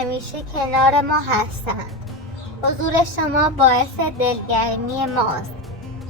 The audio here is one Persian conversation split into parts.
همیشه کنار ما هستند. حضور شما باعث دلگرمی ماست.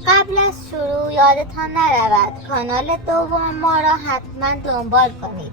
قبل از شروع یادتان نرود کانال دوم ما را حتما دنبال کنید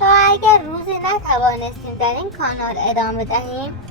تا اگر روزی نتوانستیم در این کانال ادامه دهیم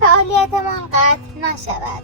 فعالیتمان قطع نشود.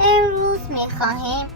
امروز می‌خواهیم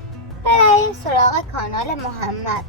برویم سراغ کانال محمد،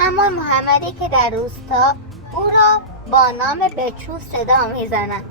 همان محمدی که در روستا او را با نام بچو صدا میزنند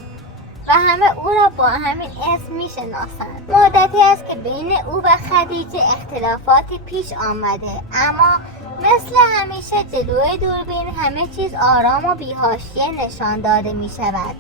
و همه او را با همین اسم میشناسند. مدتی است که بین او و خدیجه اختلافاتی پیش آمده، اما مثل همیشه جلوی دوربین همه چیز آرام و بی‌حاشیه نشان داده می شود.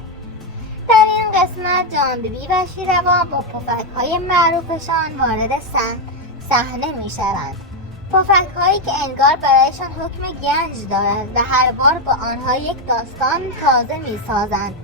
در این قسمت جان بیبی و شیروان با پفک‌های معروفشان وارد صحنه می شوند. پفک‌هایی که انگار برایشان حکم گنج دارد و هر بار با آنها یک داستان تازه می سازند.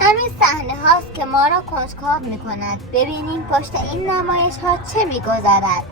همین صحنه هاست که ما را کنجکاو می کند. ببینیم پشت این نمایش ها چه می گذرد.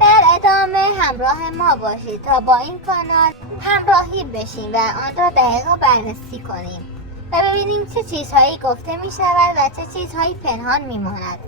در ادامه همراه ما باشید تا با این کانال همراهی بشیم و آن را دقیقا بررسی کنیم و ببینیم چه چیزهایی گفته می شود و چه چیزهایی پنهان می ماند.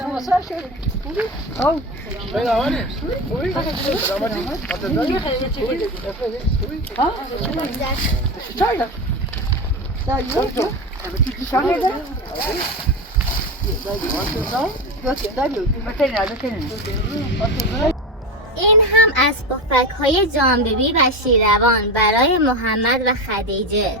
این هم از پفک‌های جان بیبی و شیروان برای محمد و خدیجه.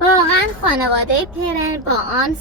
واقعا خانواده پرن با آن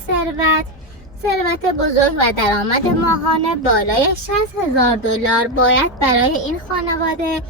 ثروت بزرگ و درآمد ماهانه بالای $60,000 باید برای این خانواده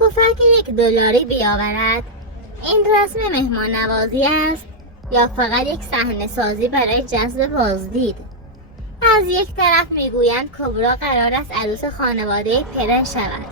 پفک $1 بیاورد. این رسم مهمان نوازی است یا فقط یک صحنه سازی برای جذب بازدید؟ از یک طرف میگویند کبرا قرار است عروس خانواده پرن شود،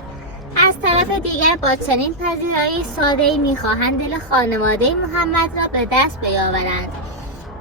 از طرف دیگر با چنین پذیرایی ساده‌ای میخواهند دل خانواده محمد را به دست بیاورند.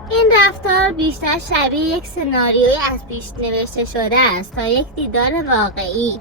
این رفتار بیشتر شبیه یک سناریوی از پیش نوشته شده است تا یک دیدار واقعی.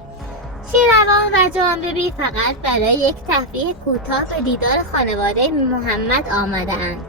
شیروان و جان بیبی فقط برای یک تفریح کوتاه به دیدار خانواده محمد آمده‌اند،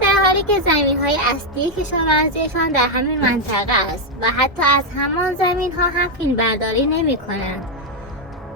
در حالی که زمین‌های اصلی کشاورزیشان در همین منطقه است و حتی از همان زمین‌ها هم فیلمبرداری نمی‌کنند.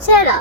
چرا؟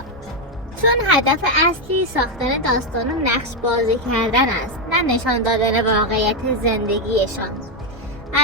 چون هدف اصلی ساختن داستان و نقش بازی کردن است، نه نشان دادن واقعیت زندگیشان.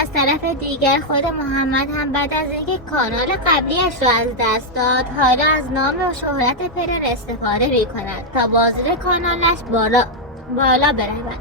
از طرف دیگر خود محمد هم بعد از اینکه کانال قبلیش را از دست داد، حالا از نام و شهرت پرن استفاده می‌کند تا بازدید کانالش بالا برود.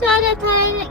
جالب‌تر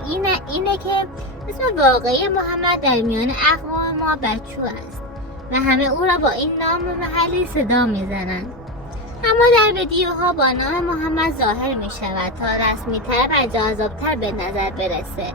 اینه که اسم واقعی محمد در میان اقوام ما بچو است و همه او را با این نام محلی صدا میزنند، اما در ویدیوها با نام محمد ظاهر می شود تا رسمی‌تر و جذاب‌تر به نظر برسه.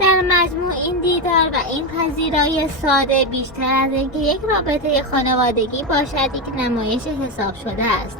در مجموع این دیدار و این پذیرایی ساده بیشتر از اینکه یک رابطه خانوادگی باشد یک نمایش حساب شده است.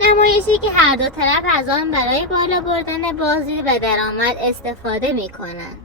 نمایشی که هر دو طرف از آن برای بالا بردن بازدید و درآمد استفاده می کنند.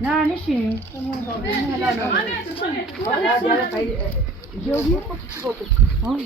نه نشینی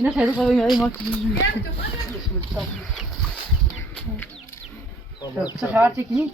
نه خیلی خوبی ما چه خبر تکنی؟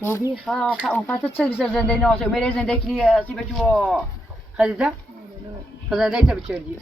خوبی خواه اون فتت چه بیشتر زنده ناشه میره زنده کنی سی بچو خدیده؟ خدیده تا بچردی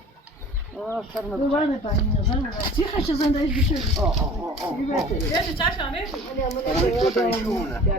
دوباره پایین نظر چی خش زنده ایش بشه یه چاشانه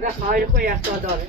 یا خواهی خوی اختار داره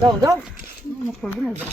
دو مقربون ازم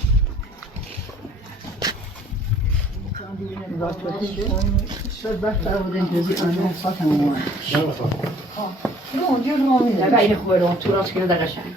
شد بخت بودن جزی آنها فاتم اومد نه بین خوبه رو تو راست کنه در قشنگ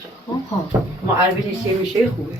ما عربی نیستی میشه خوبه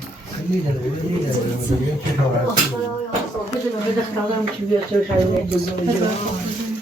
بده خدام چی بیاد خیلی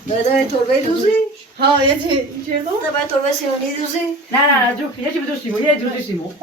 بده توربه دوزی ها یه چه دو بده توربه سیمونی دوزی نه جو یه چی بدو سیمو یه دوزی سیمو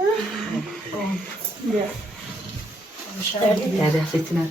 ده ستنا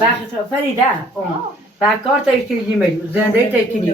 وقت فریده و کار تکنی میگم زنده تکنی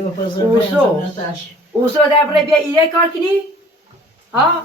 اوسو در بیا ایره کار کنی ها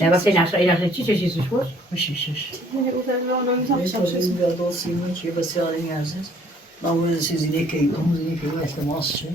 نه بس این چی چیزیش بود؟ میشیش. میاد سیمون چی بسیاری نیازه. معمولا چیزی که کومزی که استعمالش شه.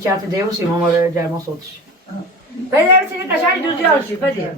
چه هفته دیو سیمون ما در ما صوتش. بده سری قشنگ دوزی آلشی بده.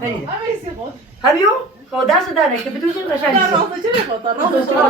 همیو؟ خود دست داره که بدوزی قشنگ. در راه چه میخواد؟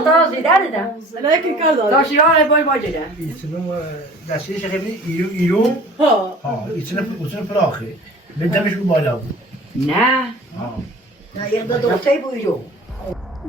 راه زیاده ده. لکن کار داره. داشیران بای بای جده. ایتونو دستیش خیلی ایرو ها ایتونو فراخه بدمش رو بالا بود نه نه یه دکتری بودیو.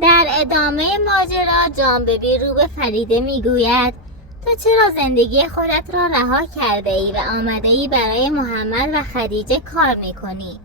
در ادامه ماجرا جانببی رو به فریده میگوید تو چرا زندگی خودت را رها کرده ای و آمده ای برای محمد و خدیجه کار میکنی؟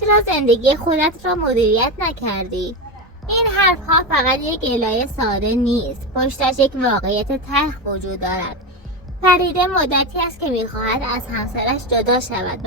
چرا زندگی خودت را مدیریت نکردی؟ این حرفها فقط یک گلایه ساده نیست، پشتش یک واقعیت تلخ وجود دارد. فریده مدتی است که میخواهد از همسرش جدا شود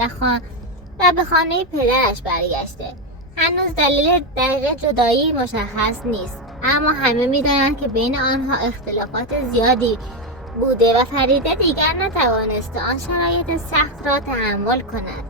و به خانه پدرش برگشته. هنوز دلیل دقیق جدایی مشخص نیست، اما همه میدانند که بین آنها اختلافات زیادی بوده و فریده دیگر نتوانسته آن شرایط سخت را تحمل کند.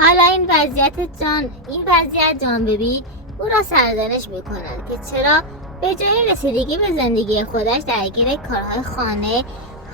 حالا این وضعیت جانببی او را سرزنش میکند که چرا به جای رسیدگی به زندگی خودش درگیر کارهای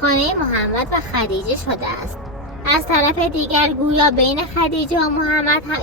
خانه محمد و خدیجه شده است. از طرف دیگر گویا بین خدیجه و محمد هم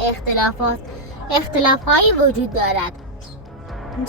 اختلافهایی وجود دارد.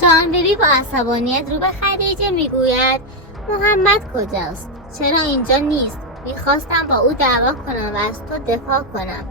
جانببی با عصبانیت رو به خدیجه میگوید محمد کجاست؟ چرا اینجا نیست؟ میخواستم با او دعوا کنم و از تو دفاع کنم.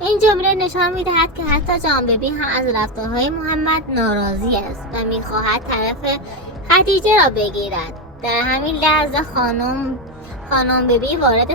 این جمله نشان میدهد که حتی جانببی هم از رفتارهای محمد ناراضی است و میخواهد طرف خدیجه را بگیرد. در همین لحظه خانم بیبی وارد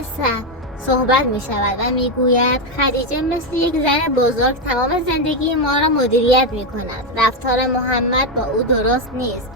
صحبت می شود و می گوید خدیجه مثل یک زن بزرگ تمام زندگی ما را مدیریت می کند. رفتار محمد با او درست نیست.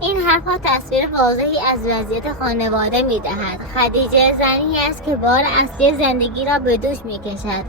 این حرفها تصویر واضحی از وضعیت خانواده می دهد. خدیجه زنی است که بار اصلی زندگی را به دوش می کشد.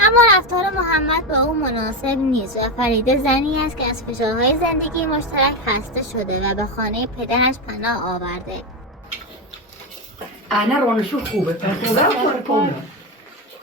اما رفتار محمد با او مناسب نیست و فریده زنی است که از فشارهای زندگی مشترک خسته شده و به خانه پدرش پناه آورده. انا رونشو خوبه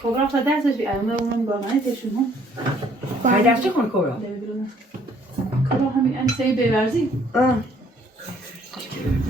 کبرا تا درسش بیارم اونم باقی تشون های درس چه کن کبرا؟ کبرا همین این سری بیورزی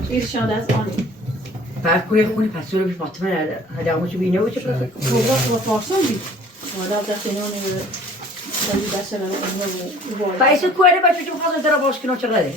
ایرشاد از آنی کوی خونی پس رو بیش فاطمه نده هده همون چو بینه و چه پس کبرا پارسون بی مادر دست اینونی دست ایسا کوی بچه چون خواستم درا باش کنو چقدره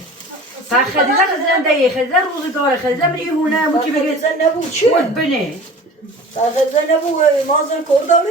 خدیزه زنده خدیزه روزگاره خدیزه من این هونه همون چی بگه نبود چی؟ خود بنه خدیزه نبود مازن کردامی؟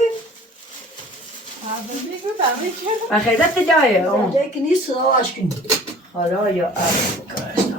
خدیزه تجایه زنده که نیست را عشقین حالا یا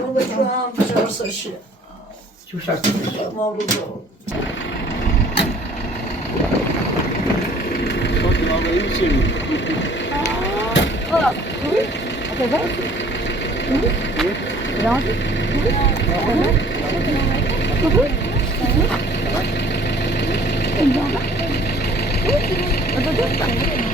اون بچه هم بشار سرشه چو شرط ما بود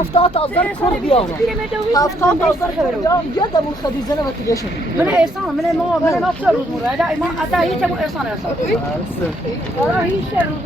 هفتاد آذر کور بیام هفتاد آذر بیام یادمون خدیجه رو تیجه شد من احسان من ما افسر روز مورد لا ما اتا هیچ ابو احسان ولا هیچ روز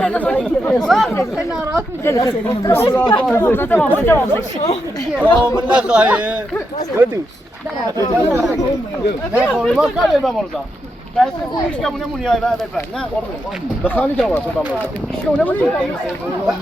من نخواهی بدو نه ما کاری بمرزا بس هیچ کمو نمونی های بفر نه قربون بخوانی که واسه بمرزا هیچ کمو نمونی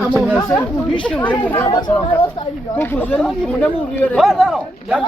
اما مثلا کو هیچ کمو نمونی با سلام کو کو زن نمونی لا لا لا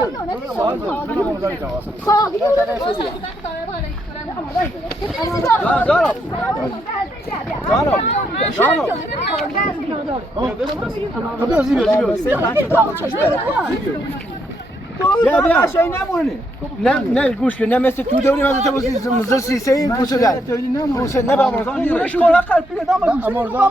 نه گوش کن نه مثل تو دوری من تو بزنی مزر سیسه این گوشه در گوشه نه با مرزان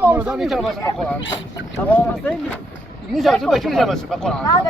مرزان اینجا مثلا بخورم اینجا تو بچون اینجا مثلا بخورم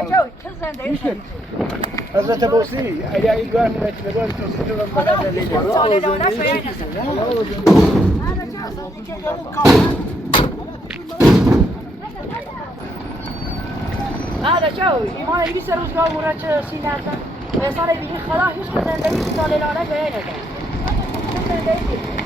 حضرت بوسی اگر این گوه میلتی نگوه توسی تو رو بدن دلیلی هذا شو ما يبي سر روزگار مراد سینه سال دیگه خدا هیچ زندگی سال لاله به نده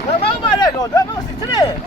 نه ما مالک نه ما سیتره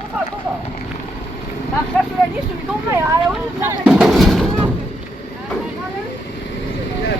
آخر شو نیست میگم ما على اون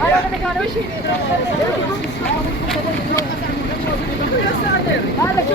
هذا مكانه وش هذا شو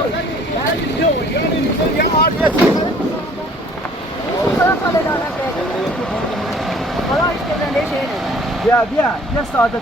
بیا ساده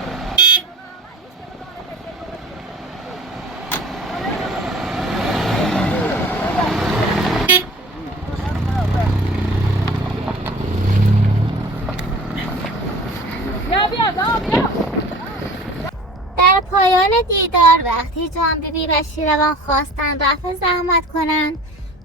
در پایان دیدار وقتی جان بیبی و شیروان خواستند رفع زحمت کنند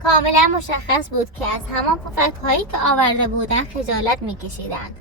کاملا مشخص بود که از همان پفک‌هایی که آورده بودند خجالت می‌کشیدند.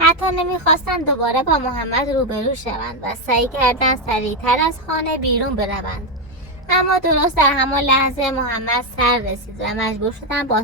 حتی نمی‌خواستند دوباره با محمد روبرو شوند و سعی کردند سریعتر از خانه بیرون بروند. اما درست در همان لحظه محمد سر رسید و مجبور شدند با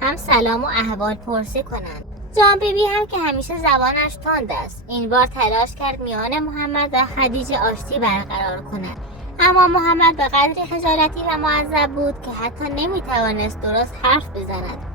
هم سلام و احوال پرسی کنند. جان بیبی هم که همیشه زبانش تند است این بار تلاش کرد میان محمد و خدیجه آشتی برقرار کند. اما محمد به قدری خجالتی و معذب بود که حتی نمیتوانست درست حرف بزند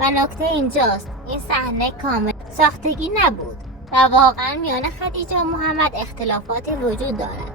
و نکته اینجاست این صحنه کامل ساختگی نبود و واقعا میان خدیجه و محمد اختلافاتی وجود دارد،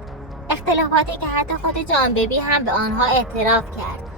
اختلافاتی که حتی خود جان بیبی هم به آنها اعتراف کرد.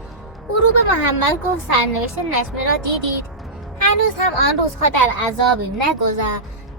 او رو به محمد گفت سرنوشت نجمه را دیدید؟ هنوز هم آن روزها در عذابی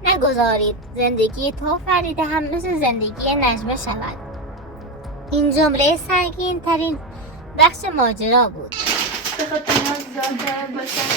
نگذارید زندگی تو فریده هم مثل زندگی نجمه شود. این جمله سنگین ترین بخش ماجرا بود. بخاطر من زیاده باشم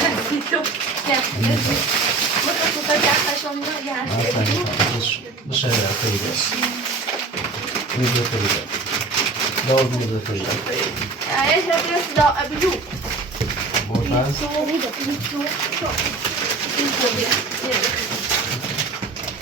دستی تو متوسطا دستشون بشه خیلی میده خیلی داود میده خیلی ايش هبرس دا ابلو بوتاز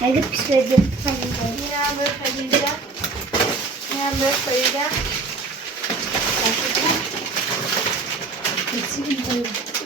هذا بسرعة اینم به خدیجه اینم به فریده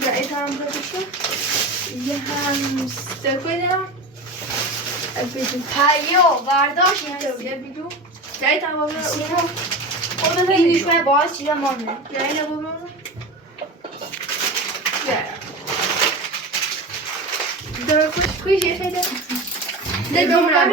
رأيت هم بروشو یه هم سکنم بیدو پریو برداشت یه بیدو رأيت هم بروشو خودت این نشمه باز چیزا مانده رأيت هم بروشو در خوش یه خیده ده بمونم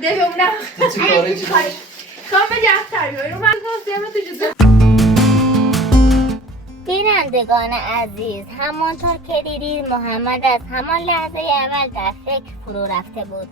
ده بمونم خواه به جفتر رو من خواستیم تو جدا بینندگان عزیز همانطور که دیدید محمد از همان لحظه اول در فکر فرو رفته بود.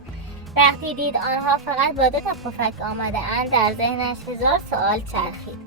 وقتی دید آنها فقط با 2 تا پفک آمده اند در ذهنش 1000 سوال چرخید.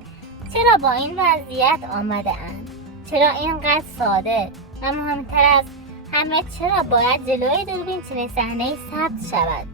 چرا با این وضعیت آمده اند؟ چرا اینقدر ساده؟ و مهمتر از همه چرا باید جلوی دوربین چنین صحنه‌ای ثبت شود؟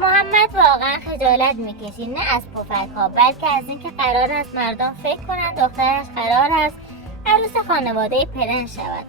محمد واقعا خجالت میکشید، نه از پفک‌ها بلکه از اینکه قرار است مردم فکر کنند دخترش قرار است عروس خانواده پرن شود.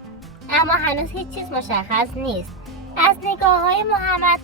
اما هنوز هیچ چیز مشخص نیست. از نگاه‌های محمد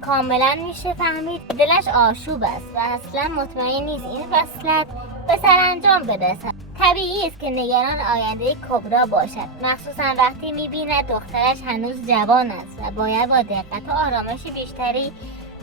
کاملا میشه فهمید دلش آشوب است و اصلا مطمئن نیست این وصلت به سرانجام برسد. طبیعی است که نگران آینده کبرا باشد، مخصوصا وقتی میبیند دخترش هنوز جوان است و باید با دقت و آرامش بیشتری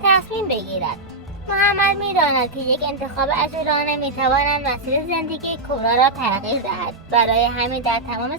تصمیم بگیرد. محمد میداند که یک انتخاب عجولانه میتواند مسیر زندگی کبرا را تغییر دهد. برای همین در تمام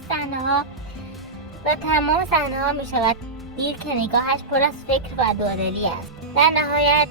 صحنه ها میشود دید که نگاهش پر از فکر و دودلی است. در نهایت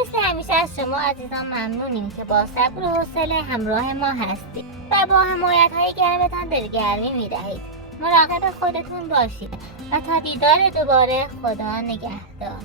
مثل همیشه از شما عزیزان ممنونیم که با صبر و حوصله همراه ما هستید و با حمایت های گرمتان دلگرمی میدهید. مراقب خودتون باشید و تا دیدار دوباره خدا نگهدار.